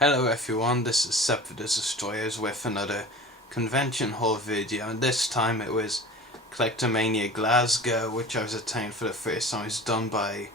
Hello everyone, this is SeparatistDestroyers with another convention haul video, and this time it was CollectorMania Glasgow, which I was attending for the first time. It's done by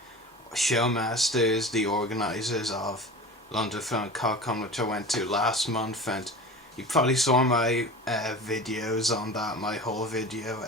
Showmasters, the organisers of London Film Con, which I went to last month, and you probably saw my videos on that, my whole video,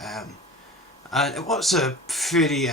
and it was a pretty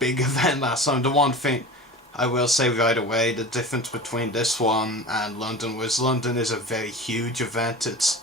big event last time. The one thing I will say right away, the difference between this one and London was London is a very huge event. It's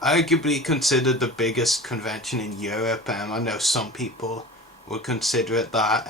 arguably considered the biggest convention in Europe. I know some people would consider it that,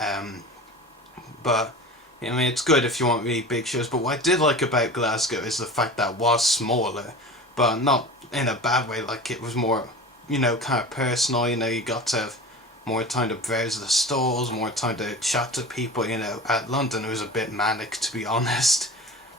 but I mean, it's good if you want really big shows. But what I did like about Glasgow is the fact that it was smaller, but not in a bad way. Like, it was more, kind of personal. You got to have more time to browse the stalls, more time to chat to people. At London it was a bit manic, to be honest.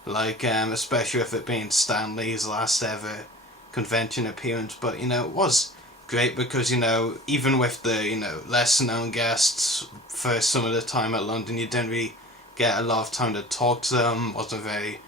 Like, especially with it being Stan Lee's last ever convention appearance. But, it was great because, even with the, less known guests for some of the time at London, you didn't really get a lot of time to talk to them. Wasn't very,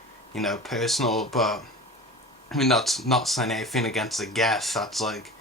personal. But, I mean, that's not saying anything against the guests. That's like,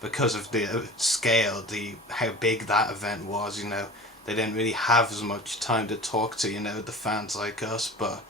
because of the scale, how big that event was, they didn't really have as much time to talk to, the fans like us. But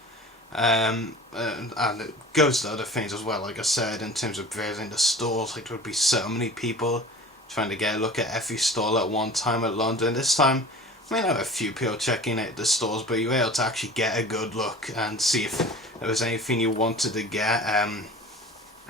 and it goes to other things as well. Like I said, in terms of browsing the stalls, like, there would be so many people trying to get a look at every stall at one time at London. This time, I mean, I have a few people checking out the stalls, but you were able to actually get a good look and see if there was anything you wanted to get.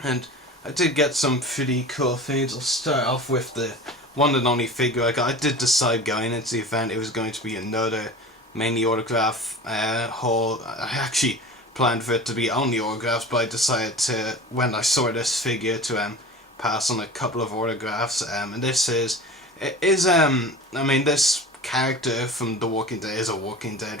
And I did get some pretty cool things. I'll start off with the one and only figure I got. I did decide going into the event it was going to be another mainly autograph haul. I actually planned for it to be only autographs, but I decided to, when I saw this figure, to pass on a couple of autographs. And this is, this character from The Walking Dead is a Walking Dead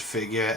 figure.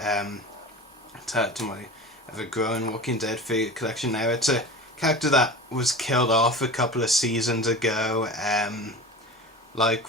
To my ever-growing Walking Dead figure collection now. It's a character that was killed off a couple of seasons ago.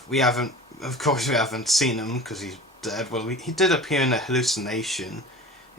We haven't seen him because he's dead. Well, he did appear in a hallucination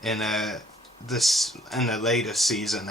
in a later season.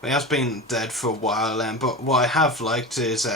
But he has been dead for a while. But what I have liked is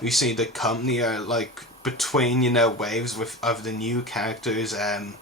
we see the company are like between waves of the new characters and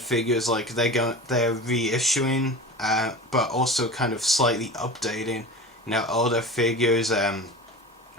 figures. Like, they're reissuing, but also kind of slightly updating older figures. They're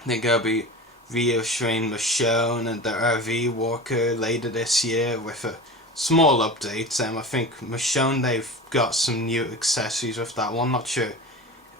going to be reissuing Michonne and the RV Walker later this year with a small update. I think Michonne, they've got some new accessories with that one. Not sure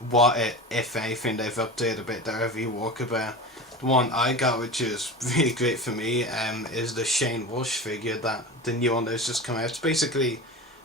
what, if anything, they've updated a bit the RV Walker, but the one I got, which is really great for me, is the Shane Walsh figure, that the new one that's just come out. It's basically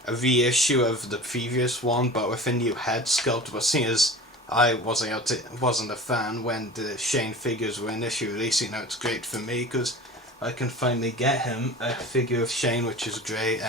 a reissue of the previous one, but with a new head sculpt. But seeing as I wasn't a fan when the Shane figures were initially released, it's great for me because I can finally get him a figure of Shane, which is great.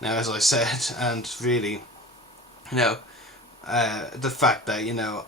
Now, as I said, and really, the fact that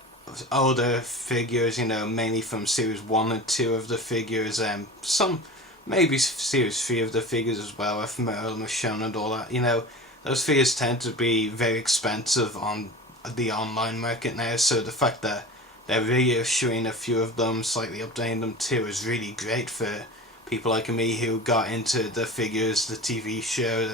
older figures, mainly from series 1 and 2 of the figures, some maybe series 3 of the figures as well, with Merle, Michonne and all that, those figures tend to be very expensive on the online market now, so the fact that they're reissuing a few of them, slightly updating them too, is really great for people like me who got into the figures, the TV show,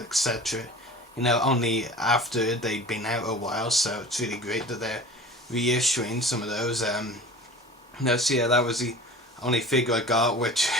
etc., only after they'd been out a while. So it's really great that they're reissuing some of those. So yeah, that was the only figure I got, which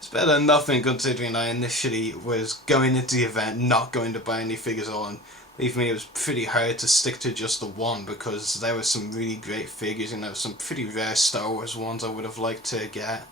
is better than nothing considering I initially was going into the event not going to buy any figures at all, and believe me, it was pretty hard to stick to just the one because there were some really great figures, some pretty rare Star Wars ones I would have liked to get.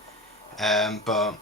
But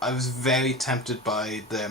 I was very tempted by the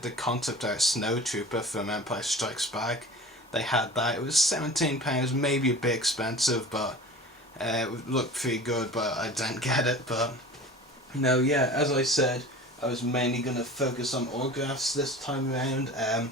the concept art Snowtrooper from Empire Strikes Back. They had that. It was £17, maybe a bit expensive, but it looked pretty good, but I didn't get it. But yeah, as I said, I was mainly going to focus on autographs this time around, and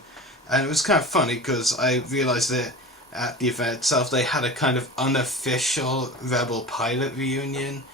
it was kind of funny because I realised that at the event itself they had a kind of unofficial Rebel pilot reunion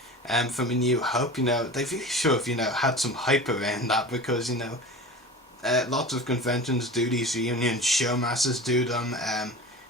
from A New Hope. They really should have had some hype around that, because lots of conventions do these reunions. Showmasters do them.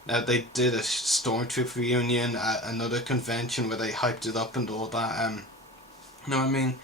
Now they did a Stormtroop reunion at another convention where they hyped it up and all that. No, I mean,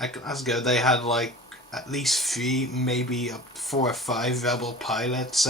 at Glasgow they had like at least 3, maybe 4 or 5 Rebel pilots.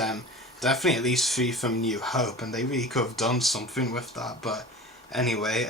Definitely at least 3 from New Hope, and they really could have done something with that. But anyway,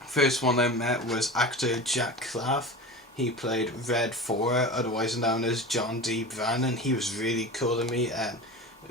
first one I met was actor Jack Claff. He played Red 4, otherwise known as John D. Brannan. He was really cool to me.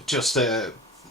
Just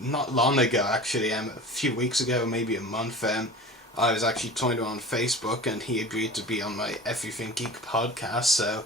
not long ago, actually, a few weeks ago, maybe a month, I was actually talking to him on Facebook, and he agreed to be on my Everything Geek podcast. So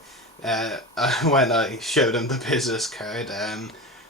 when I showed him the business card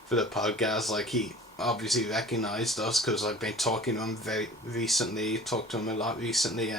for the podcast, like, he obviously recognised us because I've been talking to him very recently, talked to him a lot recently.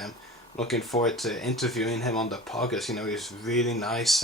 Looking forward to interviewing him on the podcast. You know, he was really nice.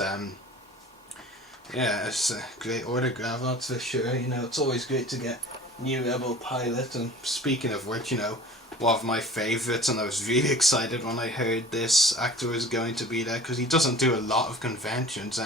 Yeah, it's a great autograph, that's for sure. You know, it's always great to get new Rebel pilot. And speaking of which, you know, one of my favourites, and I was really excited when I heard this actor was going to be there because he doesn't do a lot of conventions.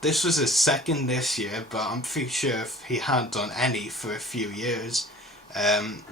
This was his second this year, but I'm pretty sure if he hadn't done any for a few years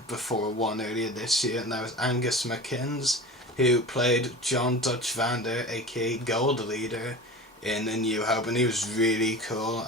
before one earlier this year, and that was Angus McKins, who played John Dutch Vander, aka Gold Leader, in A New Hope, and he was really cool.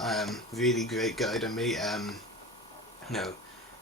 Really great guy to meet.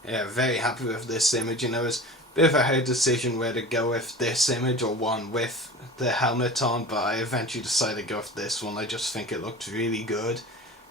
Very happy with this image. You know, it's a bit of a hard decision where to go with this image or one with the helmet on, but I eventually decided to go with this one. I just think it looked really good.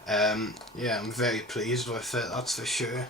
I'm very pleased with it, that's for sure.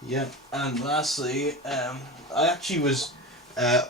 Yeah, and lastly, I actually was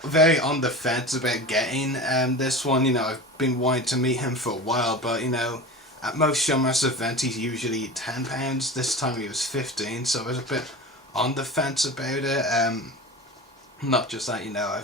very on the fence about getting this one. You know, I've been wanting to meet him for a while, but you know, at most Showmaster events he's usually £10. This time he was 15, so I was a bit on the fence about it. Not just that, you know, I'm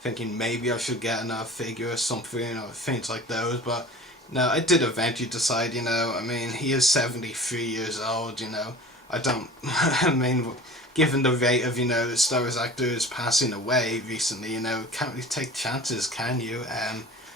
thinking maybe I should get another figure or something, or things like those, but no, I did eventually decide, you know, I mean, he is 73 years old, you know, I don't, I mean, given the rate of, you know, Star Wars actors passing away recently, you know, can't really take chances, can you?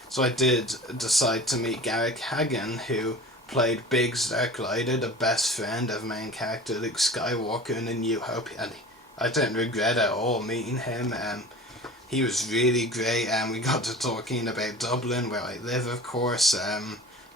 So I did decide to meet Garrick Hagin, who played Biggs Darklighter, the best friend of main character Luke Skywalker in A New Hope, and I don't regret at all meeting him. He was really great, and we got to talking about Dublin, where I live, of course,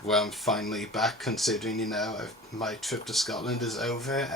where I'm finally back, considering, you know, my trip to Scotland is over.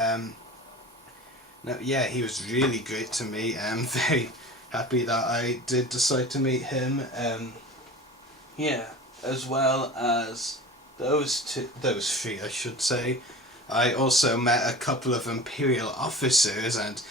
He was really great to meet. I'm very happy that I did decide to meet him. As well as those 3, I should say. I also met a couple of Imperial officers, and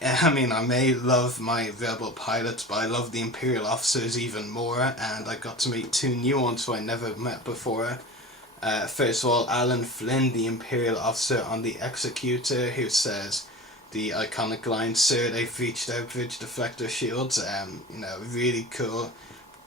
I mean, I may love my Rebel pilots, but I love the Imperial officers even more, and I got to meet 2 new ones who I never met before. First of all, Alan Flynn, the Imperial officer on the Executor, who says the iconic line, "Sir, they've reached our bridge deflector shields." You know, really cool.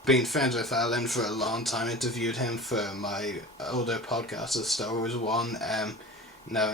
Been friends with Alan for a long time, interviewed him for my older podcast, the Star Wars one. And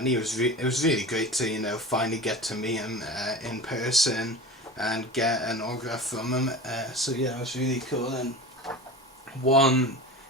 it was really great to, you know, finally get to meet him in person and get an autograph from him. It was really cool. And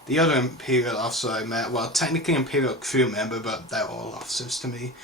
the other Imperial officer I met, well, technically Imperial crew member, but they're all officers to me,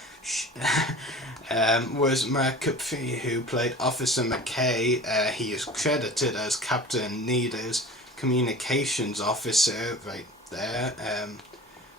was Mcafee, who played Officer Mcafee. He is credited as Captain Needer's communications officer right there.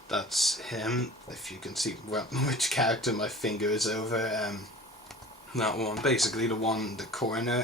That's him, if you can see which character my finger is over. That one, basically the one in the corner.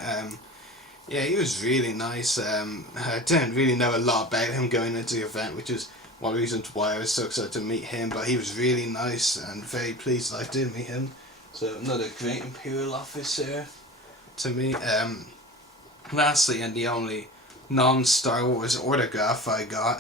He was really nice. I didn't really know a lot about him going into the event, which is one of the reasons why I was so excited to meet him, but he was really nice and very pleased that I did meet him. So another great Imperial officer to me. Lastly, and the only non-Star Wars autograph I got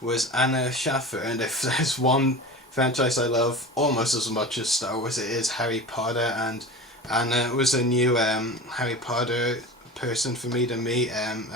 was Anna Schaffer, and if there's one franchise I love almost as much as Star Wars, it is Harry Potter, and Anna was a new Harry Potter person for me to meet, and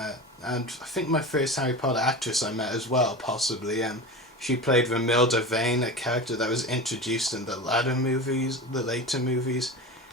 I think my first Harry Potter actress I met as well, possibly. She played Romilda Vane, a character that was introduced in the later movies.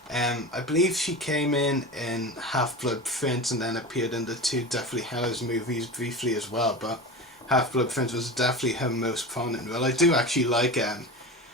I believe she came in Half-Blood Prince and then appeared in the 2 Deathly Hallows movies briefly as well, but Half-Blood Prince was definitely her most prominent role. I do actually like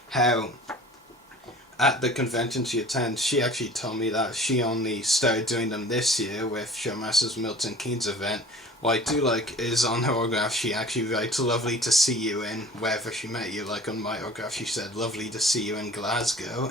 how at the convention she attends, she actually told me that she only started doing them this year with Showmasters Milton Keynes event. What I do like is on her autograph she actually writes "lovely to see you in wherever she met you." Like on my autograph she said "lovely to see you in Glasgow."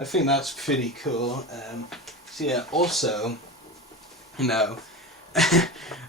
I think that's pretty cool. So yeah, also, you know,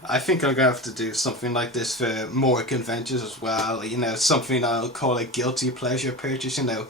I think I'm gonna have to do something like this for more conventions as well. You know, something I'll call a guilty pleasure purchase. You know,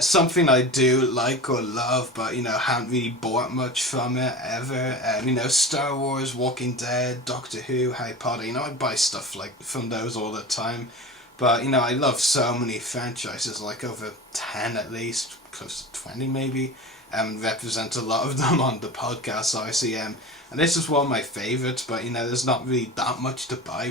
something I do like or love, but you know, haven't really bought much from it ever. You know, Star Wars, Walking Dead, Doctor Who, Harry Potter. You know, I buy stuff like from those all the time. But you know, I love so many franchises, like over 10 at least, close to 20 maybe. Represent a lot of them on the podcast, obviously. And this is one of my favourites, but you know, there's not really that much to buy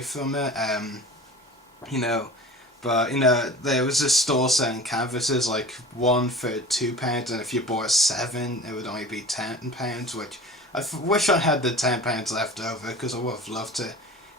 from it. You know. But, you know, there was a store selling canvases, like one for £2, and if you bought 7, it would only be £10, which I wish I had the £10 left over, because I would have loved to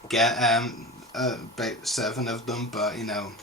get about 7 of them, but, you know,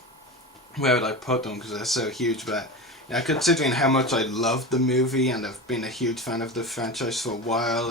where would I put them, because they're so huge. But, you know, considering how much I loved the movie, and I've been a huge fan of the franchise for a while,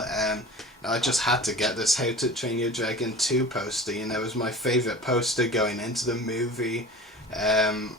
I just had to get this How to Train Your Dragon 2 poster. You know, it was my favourite poster going into the movie. And,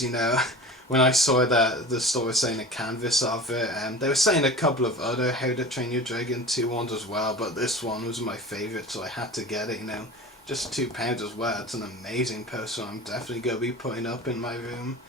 you know, when I saw that the store was selling a canvas of it, they were selling a couple of other How to Train Your Dragon 2 ones as well, but this one was my favourite, so I had to get it, you know. Just £2 as well. It's an amazing poster I'm definitely going to be putting up in my room.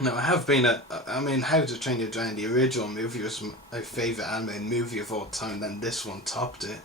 No, I have been I mean, How to Train Your Dragon, the original movie was my favourite anime movie of all time, then this one topped it.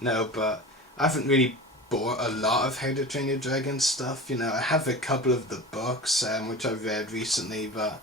No, but I haven't really bought a lot of How to Train Your Dragon stuff, you know. I have a couple of the books, which I've read recently, but,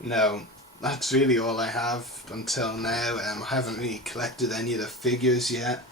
you know, that's really all I have until now. I haven't really collected any of the figures yet.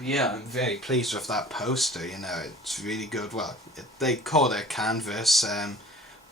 Yeah, I'm very pleased with that poster, you know, it's really good. Well, they call it a canvas,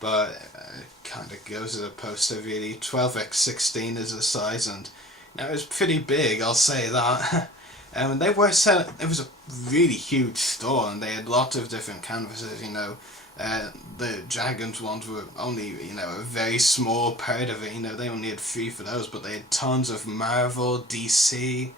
but it kind of goes as a poster really. 12x16 is the size, and you know, it was pretty big, I'll say that. They were selling, it was a really huge store, and they had lots of different canvases, you know. The Dragons ones were only, you know, a very small part of it, you know, they only had 3 for those, but they had tons of Marvel, DC,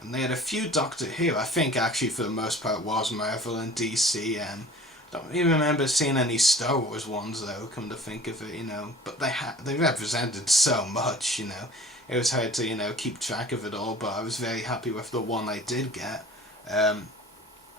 and they had a few Doctor Who. I think actually for the most part was Marvel and DC. Don't even remember seeing any Star Wars ones though, come to think of it, you know, but they represented so much, you know. It was hard to, you know, keep track of it all, but I was very happy with the one I did get.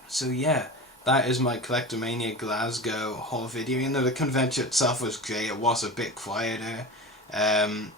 So yeah, that is my CollectorMania Glasgow haul video. You know, the convention itself was great. It was a bit quieter than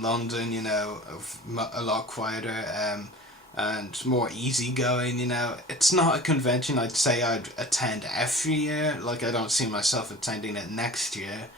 London, you know, a lot quieter and more easygoing, you know. It's not a convention I'd say I'd attend every year. Like, I don't see myself attending it next year.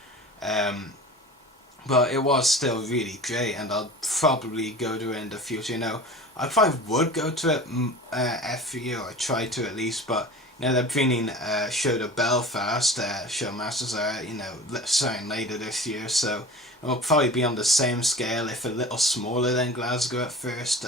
But it was still really great, and I'll probably go to it in the future, you know. I probably would go to it every year, or try to at least, but, you know, they're bringing a show to Belfast, Showmasters are, you know, starting later this year, so it'll probably be on the same scale, if a little smaller than Glasgow at first.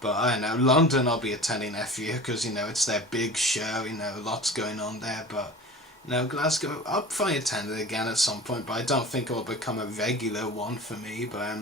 But I don't know, London I'll be attending every year, because, you know, it's their big show, you know, lots going on there, but, you know, Glasgow, I'll probably attend it again at some point, but I don't think it will become a regular one for me, but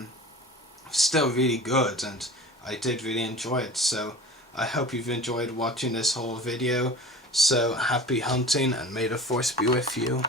still really good, and I did really enjoy it. So I hope you've enjoyed watching this whole video. So happy hunting, and may the force be with you.